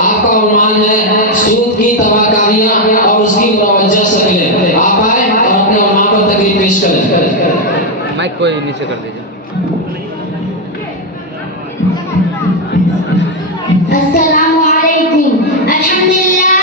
आपका उन्वान है सूद की तबाहकारियां और उसकी मुतवज्जह शक्लें। आप आए और अपने उन्वान पर तकरीर पेश करें। माइक को नीचे कर दीजिए। अस्सलामु अलैकुम। अल्हम्दुलिल्लाह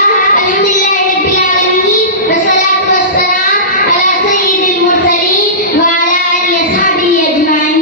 रब्बिल आलमीन वस्सलातु वस्सलाम अला सय्यिदिल मुरसलीन व अला आलिहि वसहबिहि अजमाइन।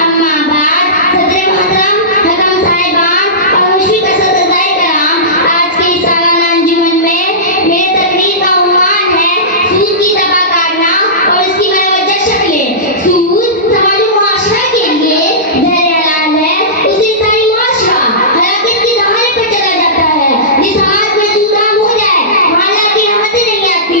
अम्मा बाद। सदर मोहतरम, हकम साहिबान और मुशफिक असतिज़ाए कराम, आज के इस सालाना अंजुमन में मेरे तकरीर का उन्वान है सूद की तबाहकारियां और इसकी मुतवज्जह शक्लें। सूद समाजी मुआशरा के लिए ज़हर हलाल है। उसे सारी मुआशरा हलाकत की दहाने पर चला जाता है। जिस समाज में सूद आम हो जाए वहाँ अल्लाह की रहमतें नहीं आती।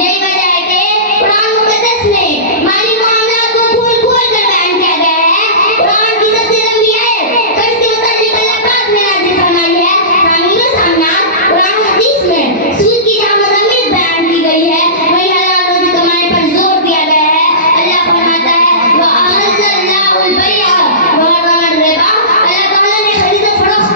यही वजह है कि कुरान मुक़द्दस में माली मामलात को खोल खोल कर बयान किया गया है। कुरान की सबसे लंबी आयत कर्ज के मुताबिक अल्लाह पाक ने नाज़िल फरमाई है। सामीन व सामनात, कुरान और हदीस में सूद की जहाँ मज़म्मित बयान की गई है वहीं हलाल रोज़ी कमाने पर जोर दिया गया है। अल्लाह फरमाता है व अहल्लल्लाहुल बैअ व हर्रमर रिबा। अल्लाह ताला ने खरीद फरोख्त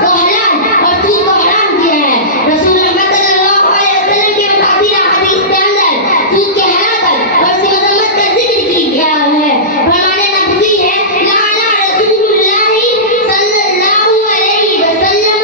को हलाल और सूद को हराम किया है। रसूल रहमत सल्लल्लाहु अलैहि वसल्लम के मुताबिक हदीस के अंदर सूद के हलाकत और उसकी मज़म्मत का जिक्र किया है। फरमाने नबवी है लाना रसूलुल्लाहि सल्लल्लाहु अलैहि वसल्लम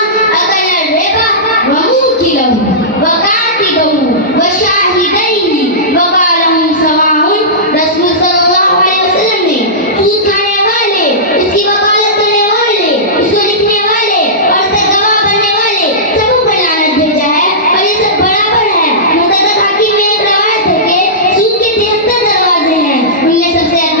अकल रिबा व मुकिलहु व कातिबहु व शाहिदैहि व क़ालहुम सवाउन। रसूल सल्लल्लाहु अलैहि वसल्लम ने सूद खाने वाले, इसकी वकालत करने वाले, इसको लिखने वाले और इसका गवाह बनने वाले सबों पर लानत भेजा है और ये सब बराबर है। मुतअद्दिद हाकिम में एक रवायत है कि सूद के 73 दरवाजे हैं। उनमें सबसे अहम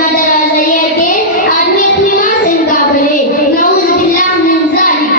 दरवाजा ये है कि आदमी अपनी माँ से इनकार करे। नऊज़ बिल्लाह मिन ज़ालिक।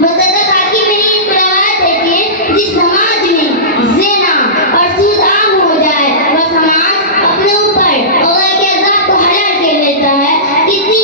मुतअद्दिद हाकिम में एक रवायत है कि जिस समाज में ज़िना और सूद आम हो जाए वह समाज अपने ऊपर अल्लाह के अज़ाब को हलाल कर लेता है। कितनी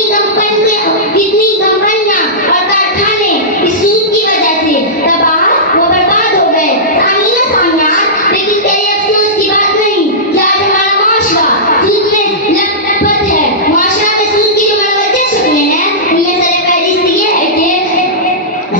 कंपनियां और कारखाने इस सूद की वजह से तबाह व बर्बाद हो गए। सामीना सामनात, लेकिन तेरे अफसोस की बात नहीं कि आज हमारा माशरा सूद में लथपथ है। माशरा में सूद की जो मुतवज्जह शक्लें हैं उनमें से फहरिस्त ये है कि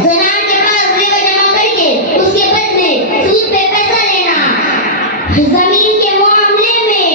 ज़नार के पास रिबा जमा करके उसके बदले सूद पे पैसा लेना, जमीन के मामले में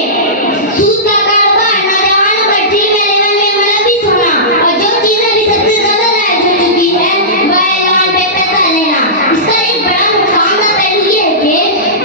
सूद का कारोबार, नौजवानों का ड्रीम 11 में मुलव्विस होना और जो चीजें भी सबसे ज्यादा राइज हो चुकी है वह ऐलान पे पैसा लेना। इसका एक बड़ा नुकसान का पहलू ये है कि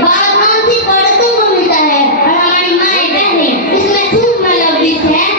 बागवान सिर्फ औरतों को मिलता है और हमारी माएँ बहनें इसमें खूब मुलव्विस हैं।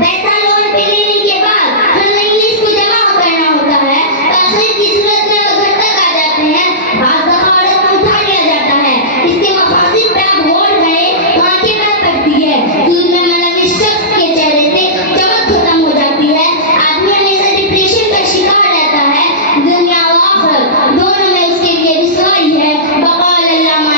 पैसा लोन पे लेने के बाद हर महीने इसको जमा करना होता है। ताख़ीर की सूरत में वो घर तक आ जाते हैं। बाज़ दफ़ा औरत को उठा लिया जाता है। इसके मफ़ासिद पे आप गौर करें तो आंखें बह पड़ती है। सूद में मुलव्विस शख्स के चेहरे से चमक खत्म हो जाती है। आदमी हमेशा डिप्रेशन का शिकार रहता है। दुनिया व आखिरत दोनों में उसके लिए रुसवाई है। बक़ौल अल्लामा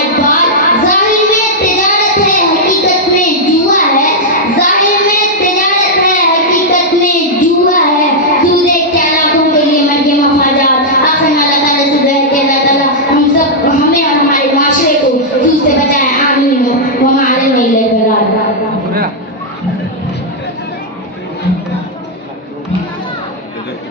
इक़बाल, ज़ाहिर में तिजारत है हकीकत में जुआ है। ज़ाहिर में तिजारत है हकीकत में जुआ है। सूद एक चालाकों के लिए मर्ज़ मफाजात। आखिर में अल्लाह ताला से दुआ है कि अल्लाह ताला हम सब हमें और हमारे माशरे को सूद से बचाए। आमीन व मा अलैना इल्ला अल बलाग।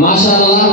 माशाअल्लाह,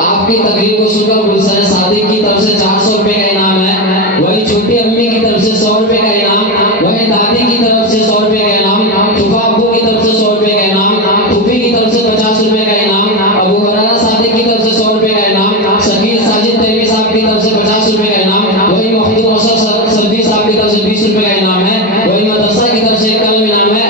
आपकी तकरीर को सुनकर गुलशन सादिक की तरफ से 400 रुपए का इनाम है। वही छोटी अम्मी की तरफ से 100 रुपए का इनाम, वही दादी की तरफ से 100 रुपए का इनाम, फूफा अब्बू की तरफ से 100 रुपए का इनाम, फूफी की तरफ से 50 रुपए का इनाम, अबू हुरैरा सादिक की तरफ से 100 रुपए का इनाम, शकील साजिद तैयबी साहब की तरफ से 50 रुपए का इनाम, वही मुफ्ती मौसर सब्जी साहब की तरफ से 20 रुपए का इनाम है। वही मदरसा की तरफ से एक कलम इनाम है।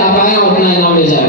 आप आए और अपना इनाम ले जाए।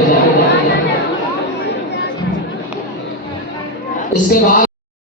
इसके बाद